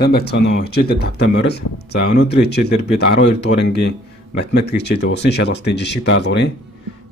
Сайн байцгаана уу? Хичээлдээ тавтай морил. За өнөөдрийн хичээлээр бид 12 дугаар ангийн математик хичээлийн усан шалгалтын жишг даалгаврын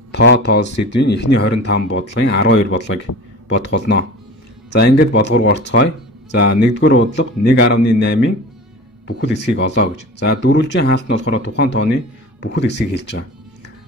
тоо сэдвийн эхний 25 бодлогын 12 бодлогыг бодох болно. За ингээд бодлого орцгоё. За 1-р бодлого 1.8-ийн бүхэл хэсгийг олоо гэж. За дөрвөлжин хаалт нь болохоор тухайн тооны бүхэл хэсгийг хэлж байгаа.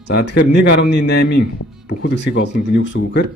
За тэгэхээр 1.8-ийн бүхэл хэсгийг олно гэдэг нь юу гэсэн үг вэ гэхээр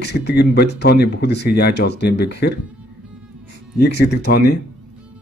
x гэдэг ер нь бодит тооны бүхэл хэсгийг яаж олдсон юм бэ гэхээр x гэдэг тооны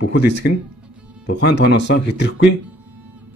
бүхэл хэсэг нь тухайн тооноос хэтрэхгүй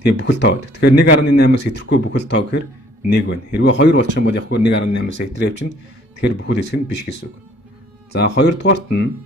тийм бүхэл тоо байдаг. Тэгэхээр 1.8-аас хэтрэхгүй бүхэл тоо гэхээр 1 байна. Хэрвээ 2 болчих юм бол яг 1.8-аас хэтрээ явчихна. Тэгэхээр бүхэл хэсэг нь биш гэсэн үг. За 2-дугаарт нь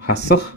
хасах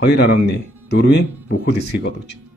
2.4-ийн бүхэл хэсгийг олгож байна.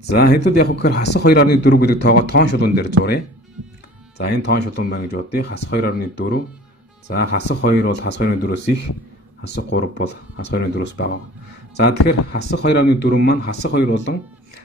За хэдүүд яг гэхээр хасах 2.4 гэдэг тоогоо тоон шулуун дээр зуръя. За энэ тоон шулуун байна гэж бодъё. Хасах 2.4. За хасах 2 бол хасах 2.4-өөс их, хасах 3 бол хасах 2.4-өөс бага. За тэгэхээр хасах 2.4 маань хасах 2 болон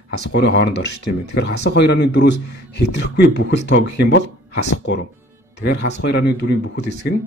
хасах 3-ын хооронд оршиж юм байна. Тэгэхээр хасах 2.4-өөс хэтрэхгүй бүхэл тоо гэх юм бол хасах 3. Тэгэхээр хасах 2.4-ийн бүхэл хэсэг нь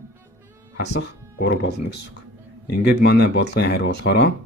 хасах 3 болно гэсэн үг. Ингээд манай бодлогын хариу болохоор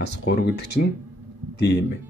хасах 3 гэдэг чинь D юм байна.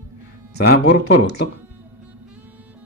За 3-р бодлого.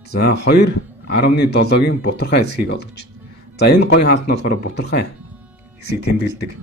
За 2.7-гийн бутархай хэсгийг олгож байна. За энэ гоё хаалт нь болохоор бутархай хэсгийг тэмдэглэдэг.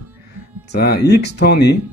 За x тооны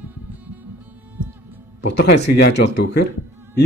бутархай хэсгийг яаж олдог вэ гэхээр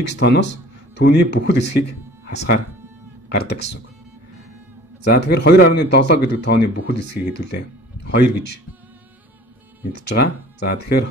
x тооноос түүний бүхэл хэсгийг хасгаар гардаг гэсэн үг. За тэгэхээр 2.7 гэдэг тооны бүхэл хэсгийг хэдүүлээ 2 гэж мэдж байгаа. За тэгэхээр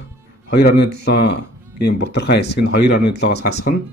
2.7-гийн бутархай хэсэг нь 2.7-оос хасах нь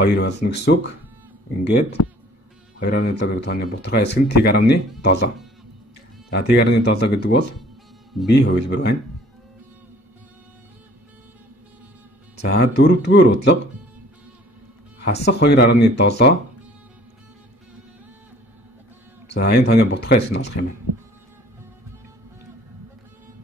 2 болно гэсэн үг. Ингээд 2.7 гэдэг тооны бутархай хэсэг нь t.7. За t.7 гэдэг бол b хувилбар байна. За 4-р бодлого хасах 2.7. За энэ тооны бутархай хэсэг нь олох юм байна.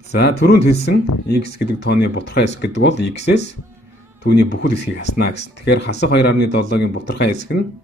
За түрүүнд хэлсэн x гэдэг тооны бутархай хэсэг гэдэг бол x-с түүний бүхэл хэсгийг хаснаа гэсэн. Тэгэхээр хасах 2.7-гийн бутархай хэсэг нь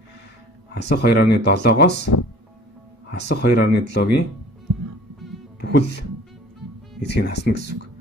хасах 2.7-оос хасах 2.7-гийн бүхэл хэсгийг хасна гэсэн үг.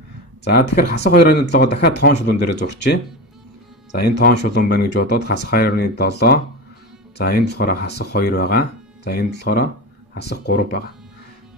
За тэгэхээр хасах 2.7-го дахиад тоон шулуун дээр зурчээ. За энэ тоон шулуун байна гэж бодоод хасах 2.7. За энэ болохоор хасах 2 байгаа. За энэ болохоор хасах 3 байгаа.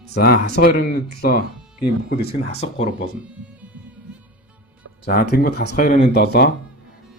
За хасах 2.7-гийн бүхэл хэсэг нь хасах 3 болно. За тэгэнгүүт хасах 2.7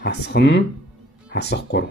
хасах нь хасах 3.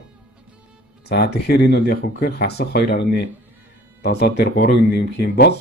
За тэгэхээр энэ бол яг үгээр хасах 2.7 дээр 3-ыг нэмэх юм бол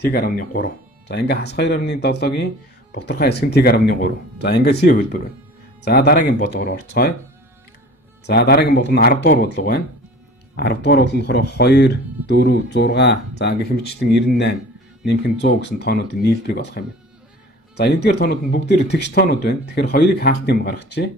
t.3. За ингээ хасах 2.7-гийн бутархай хэсэг нь t.3. За ингээ c хувилбар байна. За дараагийн бодлого руу орцгоё. За дараагийн бодлого нь 10 дугаар бодлого байна. 10 дугаар бодлого нь 2, 4, 6, за гэх мэтчлэн 98 нэмэх нь 100 гэсэн тоонуудын нийлбэрийг олох юм байна. За энэгээр тоонууд нь бүгдээр тэгш тоонууд байна. Тэгэхээр 2-ыг хаалтын юм гаргачих.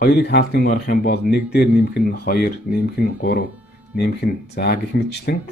2-ыг хаалтын юм гаргах юм бол 1 дээр нэмэх нь 2, нэмэх нь 3, нэмэх нь за гэх мэтчлэн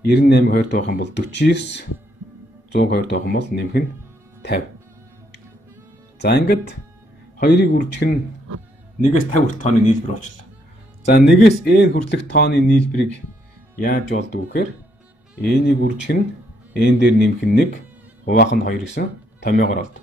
98 2 тавих юм бол 49, 102 тавих юм бол нэмэх нь 50. За ингээд 2-ыг үржих нь 1-ээс 50 хүртэлх тооны нийлбэр болчихлоо. За 1-ээс n хүртэлх тооны нийлбэрийг яаж олдог вэ гэхээр n-ийг үржих нь n дээр нэмэх нь 1, хуваах нь 2 гэсэн томьёогоор олдог.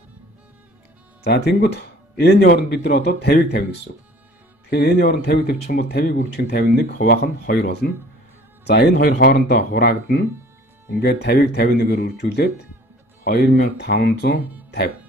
За тэнгууд n-ийн оронд бид нар одоо 50-ыг тавина гэсэн үг. Тэгэхээр n-ийн оронд 50-ыг тавьчих юм бол 50-ыг үржих нь 51, хуваах нь 2 болно. За энэ хоёр хоорондоо хураагдана. Ингээд 50-ыг 51-ээр үржүүлээд 2550.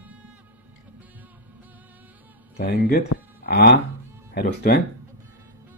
За ингээд А хариулт байна.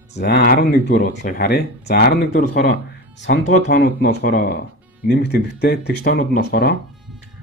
За 11-р бодлогыг харъя. За 11-р болохоор сондгой тоонууд нь болохоор нэмэх тэмдэгтэй, тэгш тоонууд нь болохоор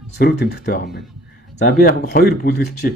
сөрөг тэмдэгтэй байгаа юм байна. За би яг 2 бүлгэлчээ.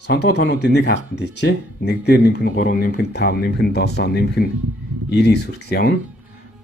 Сондгой тоонуудын нэг хаалтанд хийчихье. 1 дээр нэмэх нь 3, нэмэх нь 5, нэмэх нь 7, нэмэх нь 99 хүртэл явна.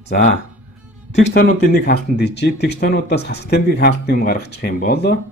За тэгш тоонуудын нэг хаалтанд хийчихье. Тэгш тоонуудаас хасах тэмдгийг хаалтны юм гаргачих юм бол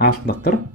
хаалт дотор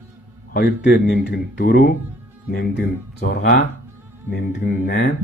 2 дээр нэмдэг нь 4, нэмдэг нь 6, нэмдэг нь 8.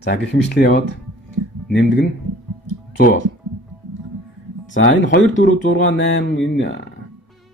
За гэх мэтлээ яваад нэмдэг нь 100 бол. За энэ 2, 4, 6, 8 энэ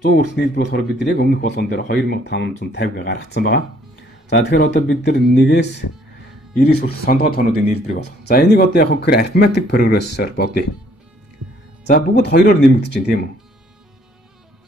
100 хүртэл нийлбэр болохоор бид нар яг өмнөх болгон дээр 2550 гаргацсан байгаа. За тэгэхээр одоо бид нар 1-ээс 99 хүртэл сондгой тоонуудын нийлбэрийг олох. За энийг одоо яг гэхээр арифметик прогрессор бодъё. За бүгд 2-оор нэмэгдэж байна тийм үү?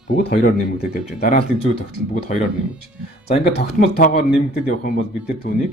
Бүгд 2-оор нэмэгдээд явж байна. Дараалтын зүй тогтол бүгд 2-оор нэмэгдэж байна. За ингээд тогтмол тоогоор нэмэгдээд явах юм бол бид нар түүнийг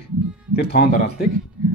тэр тоон дараалтыг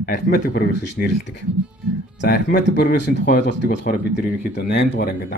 arithmetic progress гэж нэрлэдэг. За arithmetic progress-ийн тухай ойлголтыг болохоор бид нар ерөнхийдөө 8 дугаар ангид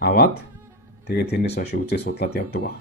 аваад тэгээд тэрнээс хойш үзээ судлаад явдаг баг.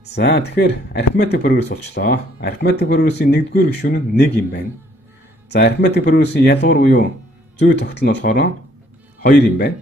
За тэгэхээр arithmetic progress болчлоо. Arithmetic progress-ийн 1-р гишүүн нь 1 юм байна. За arithmetic progress-ийн ялгуур буюу зүй тогтол нь болохоор 2 юм байна.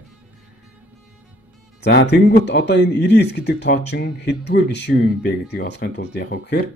За тэгэнгүүт одоо энэ 99 гэдэг тоо чинь хэддүгээр гишүүн юм бэ гэдгийг олохын тулд яг уу гэхээр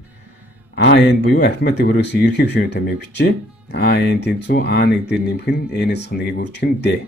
AN буюу arithmetic progress-ийн ерхий гишүүний томьёог бичиж AN тэнцүү A1 дээр нэмэх нь N-ээс нэгийг үржих нь D.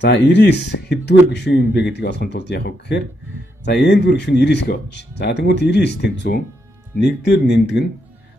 За 99 хэддүгээр гишүүн юм бэ гэдгийг олохын тулд яг уу гэхээр за N-р гишүүн 99 гэж бодчих. За тэгэнгүүт 99 тэнцүү 1 дээр нэмдэг нь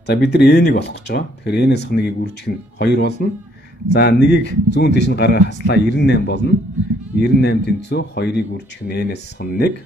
за бид нар N-ийг олох гэж байгаа. Тэгэхээр N-ээс нэгийг үржих нь 2 болно. За нэгийг зүүн тийш нь гараа хаслаа 98 болно. 98 тэнцүү 2-ыг үржих нь N-ээс 1.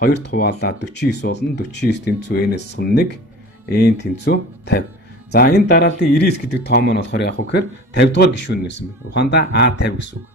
2-т хуваалаа 49 болно. 49 тэнцүү N-ээс 1. N тэнцүү 50. За энэ дараалтын 99 гэдэг тоо маань болохоор яг уу гэхээр 50 дугаар гишүүн нэсэн байна. Ухаандаа A50 гэсэн үг.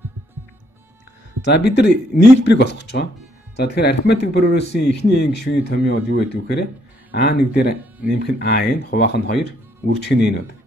За бид нар нийлбэрийг олох гэж байгаа. За тэгэхээр arithmetic progress-ийн эхний n гишүүний томьёо бол юу гэдэг вэ гэхээр A1 дээр нэмэх нь AN, хуваах нь 2, үржих нь N байдаг.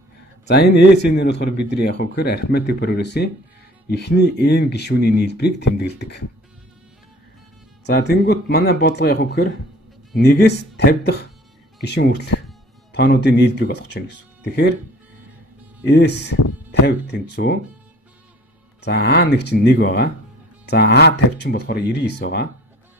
За энэ SN-ээр болохоор бид нар яг уу гэхээр arithmetic progress-ийн эхний n гишүүний нийлбэрийг тэмдэглэдэг. За тэнгуут манай бодлого яг уу гэхээр 1-ээс 50 дахь гишүүн хүртэлх тоонуудын нийлбэрийг олгож байна гэсэн. Тэгэхээр S50 тэнцүү. За A1 чинь 1 байгаа. За A50 чинь болохоор 99 байгаа.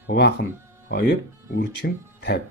Хуваах нь 2, үржих нь 50.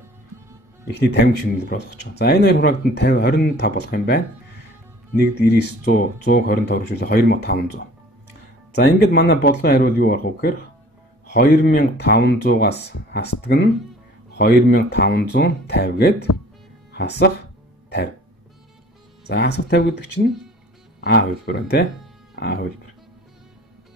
Эхний 50 гишүүний нийлбэр олгож байгаа. За энэ хоёр хураагт нь 50 25 болох юм байна. 1-99 100 125 үржүүлээ 2500. За ингээд манай бодлогын хариул юу болох вэ гэхээр 2500-аас хасдаг нь 2550 гээд хасах 50. За хасах 50 гэдэг чинь А хувилбар байна те. А хувилбар.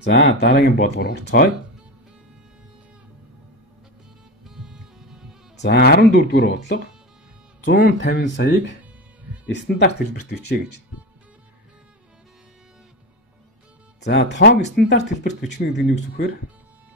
За дараагийн бодлого руу орцгоё. За 14 дугаар бодлого 150 саяыг стандарт хэлбэрт бичье гэж. За тоог стандарт хэлбэрт бичнэ гэдэг нь юу гэсэн үг вэ?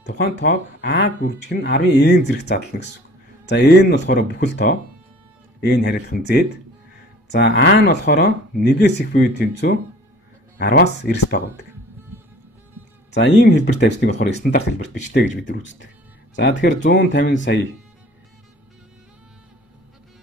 Тухайн тоог А үржих нь 10-ийн n зэрэг задлана гэсэн үг. За n нь болохоор бүхэл тоо. N харилцах нь z. За A нь болохоор 1-ээс их буюу тэнцүү 10-аас 90 бага байдаг. За ийм хэлбэр тавьсныг болохоор стандарт хэлбэрт бичдэг гэж бид нар үздэг. За тэгэхээр 150 сая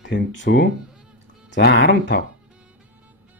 тэнцүү за 15.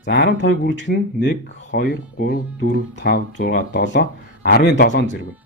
За 15-ыг үржих нь 1 2 3 4 5 6 7 17 зэрэг байна.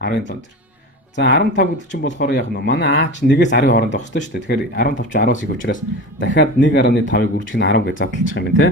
17 зэрэг. За 15 гэдэг чинь болохоор яг нь манай А чинь 1-ээс 10-ийн хооронд байх ёстой шүү дээ. Тэгэхээр 15 чинь 10-аас их учраас дахиад 1.5-ыг үржих нь 10 гэж задлчих юм байна те.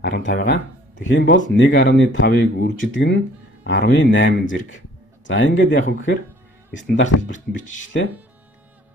15-ыг. Тэгхийн бол 1.5-ыг үржидэг нь 10-8 зэрэг. За ингээд яг үг гэхээр стандарт хэлбэрт нь биччихлээ.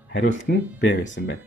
Хариулт нь Б байсан байна.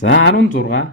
За 16.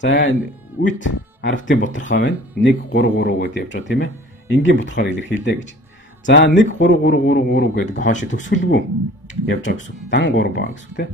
За үйт 10-ийн бутархаа байна. 1 3 3 гэдээ явж байгаа тийм ээ. Энгийн бутархаар илэрхийлээ гэж. За 1 3 3 3 3 гэдэг хоошо төгсгөлгүй явж байгаа гэсэн. Дан 3 баа гэсэн тийм.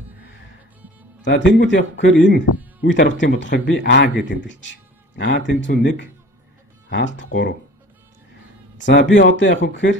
За тэнгуут явах гэхээр энэ үйт 10-ийн бутархааг би А гэж тэмдэглэж. А тэнцүү 1 хаалт 3. За би одоо явах гэхээр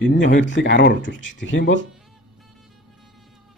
энэний хоёр талыг 10-аар үржүүлчих. Тэгэх юм бол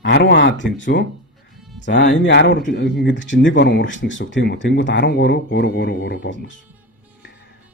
10А тэнцүү. За энэ 10 гэдэг чинь 1 орон урагшна гэсэн үг тийм үү? Тэнгүүт 13 3 3 3 болно гэсэн.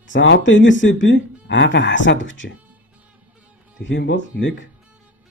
За одоо энээсээ би А-га хасаад өгчээ. Тэгэх юм бол 1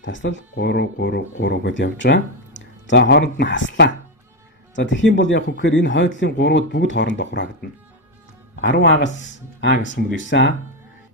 таслал 3 3 3 гэд явж байгаа. За хооронд нь хаслаа. За тэгэх юм бол яг үгээр энэ хойдлын 3-ууд бүгд хоорондоо хураагдана. 10А-гаас А гэсэн үг 9А.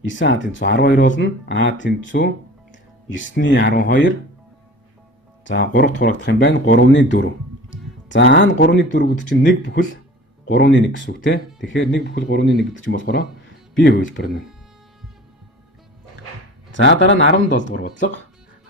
9А тэнцүү 12 болно. А тэнцүү 9-ний 12. За 3-т хураагдах юм байна. 3-ны 4. За А нь 3-ны 4 гэдэг чинь 1 бүхэл 3-ны 1 гэсэн үг те. Тэгэхээр 1 бүхэл 3-ны 1 гэдэг чинь болохоор B хувилбар нь. За дараа нь 17 дугаар бодлого.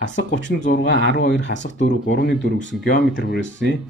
Хасах 36 12 хасах 4 3-ны 4 гэсэн геометри прогрессийн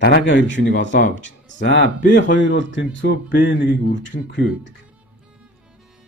дараагийн хоёр гишүүнийг олоо гэж. За B2 бол тэнцүү B1-ийг үржих нь Q гэдэг.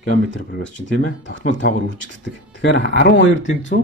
Геометри прогресс чинь тийм ээ. Тогтмол тоогоор үржигддэг. Тэгэхээр 12 тэнцүү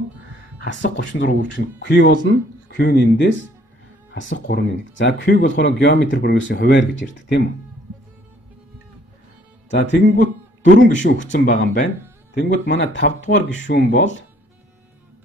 хасах 36 үржих нь Q болно. Q-ний эндээс хасах 3-ны 1. За Q-г болохоор геометри прогрессийн хуваар гэж ярьдаг тийм үү. За тэгэнгүүт 4 гишүүн өгсөн байгаа юм байна. Тэнгүүд манай 5 дугаар гишүүн бол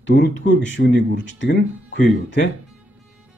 4 дугаар гишүүнийг үрждэг нь Q юу те.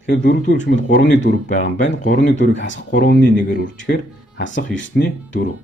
Тэгэхээр 4 дугаар гишүүн бол 3-ны 4 байгаа юм байна. 3-ны 4-ийг хасах 3-ны 1-ээр үржихээр хасах 9-ний 4.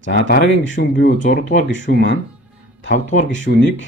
За дараагийн гишүүн буюу 6 дугаар гишүүн маань 5 дугаар гишүүнийг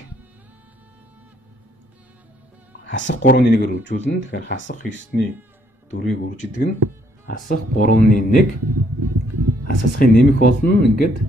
хасах 3-ны 1-ээр үржүүлнэ. Тэгэхээр хасах 9-ний 4-ийг үржидэг нь хасах 3-ны 1 хасахын нэмэх болно. Ингээд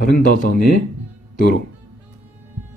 27-ны 4.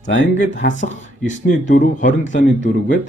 За ингээд хасах 9-ний 4 27-ны 4 гээд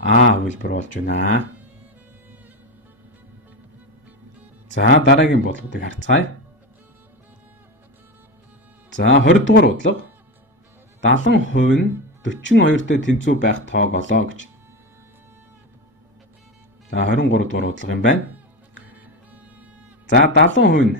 А хөлбөр болж байна. За дараагийн бодлогыг харцгаая. За 20 дугаар бодлого 70% нь 42-тэй тэнцүү байх тоог олоо гэж. За 23 дугаар бодлого юм байна. За 70% нь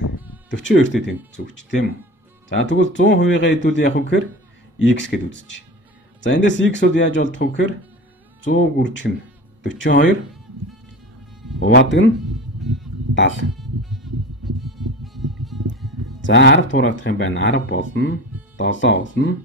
42-тэй тэнцүү гэж тийм үү? За тэгвэл 100%-ийг хэдүүл яах вэ гэхээр x гэд үзчих. За эндээс x бол яаж олдох вэ гэхээр 100 гүржих нь 42 хуваадаг нь 70. За 10 туурагдах юм байна. 10 болно. 7 болно.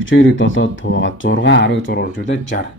42-ыг 7-д хуваагаад 6, 10-ыг 6 оржуулаад 60.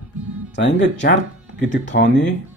За ингээд 60 гэдэг тооны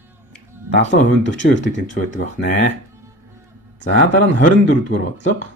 70% нь 42-тэй тэнцүү байдаг байна. За дараа нь 24 дугаар бодлого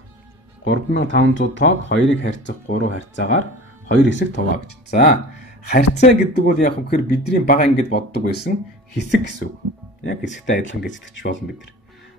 3500 тоог 2-ыг харьцах 3 харьцаагаар 2 хэсэг туваа гэж. За харьцаа гэдэг бол яг хөөр бидний бага ингэж боддог байсан хэсэг гэсэн үг. Яг хэсэгтэй адилхан гэж сэтгэж болно бид нар.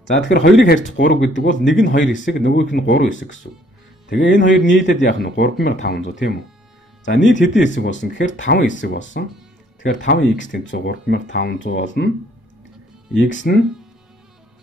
За тэгэхээр 2-ыг харьцах 3 гэдэг бол нэг нь 2 хэсэг, нөгөөх нь 3 хэсэг гэсэн үг. Тэгээ энэ хоёр нийлээд яах нь 3500 тийм үү? За нийт хэдэн хэсэг болсон гэхээр 5 хэсэг болсон. Тэгэхээр 5x тэнцүү 3500 болно. X нь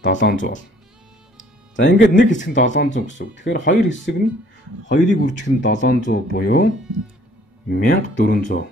700 болно. За ингээд нэг хэсэг нь 700 гэсэн үг. Тэгэхээр хоёр хэсэг нь 2-ыг үржих нь 700 буюу 1400.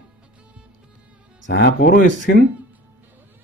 За 3 хэсэг нь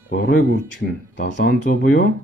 3-ыг үржих нь 700 буюу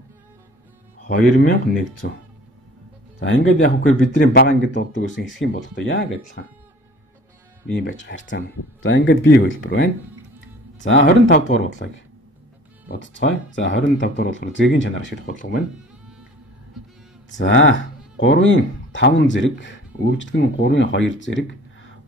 2100. За ингээд яг хөөр бидний бага ингээд дууддаг гэсэн хэсгийн болготой яг адилхан. Ийм байж харьцаана. За ингээд B хөлбөр байна. За 25 дугаар бодлогыг бодцгоё. За 25 дугаар болохоор зэргийн чанараар шийдэх бодлого байна. За 3-ын 5 зэрэг үрждэг нь 3-ын 2 зэрэг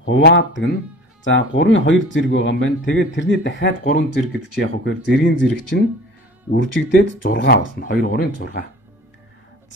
хуваадаг нь за 3-ын 2 зэрэг байгаа юм байна. Тэгээд тэрний дахиад 3 зэрэг гэдэг чинь яг хөөр зэргийн зэрэг чинь үржигдээд 6 болно. 2 3-ын 6.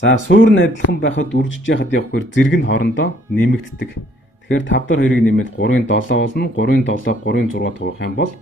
За суур нь адилхан байхад үржиж яхад яг хөөр зэрэг нь хоорондоо нэмэгддэг. Тэгэхээр 5 дахь 2-ыг нэмээд 3-ын 7 болно. 3-ын 7 3-ын 6 туурах юм бол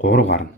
3 гарна.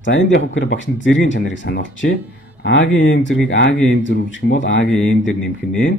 За энд яг хөөр багш нь зэргийн чанарыг сануулчих. А-гийн эм зэргийг А-гийн эм зэрэг үржих юм бол А-гийн эм дээр нэмэх нь n.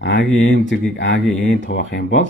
А-гийн эм зэргийг А-гийн n туваах юм бол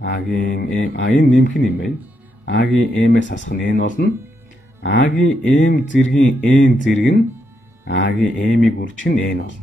А-гийн эм энэ нэмэх нь юм байна. А-гийн m-ээс хасах нь n болно. А-гийн m зэргийн n зэрэг нь А-гийн m-ийг үржих нь n болно.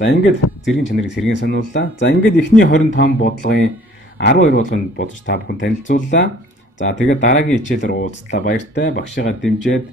За ингээд зэргийн чанарыг сэргийн санууллаа. За ингээд эхний 25 бодлогын 12 бодлогыг бодож та бүхэн танилцууллаа. За тэгээд дараагийн хичээлээр уулзлаа. Баяртай. Багшигаа дэмжиж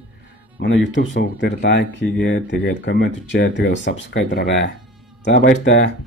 манай YouTube суваг дээр лайк хийгээд тэгээд комент бичээд тэгээд subscribe дараарай. За баяртай.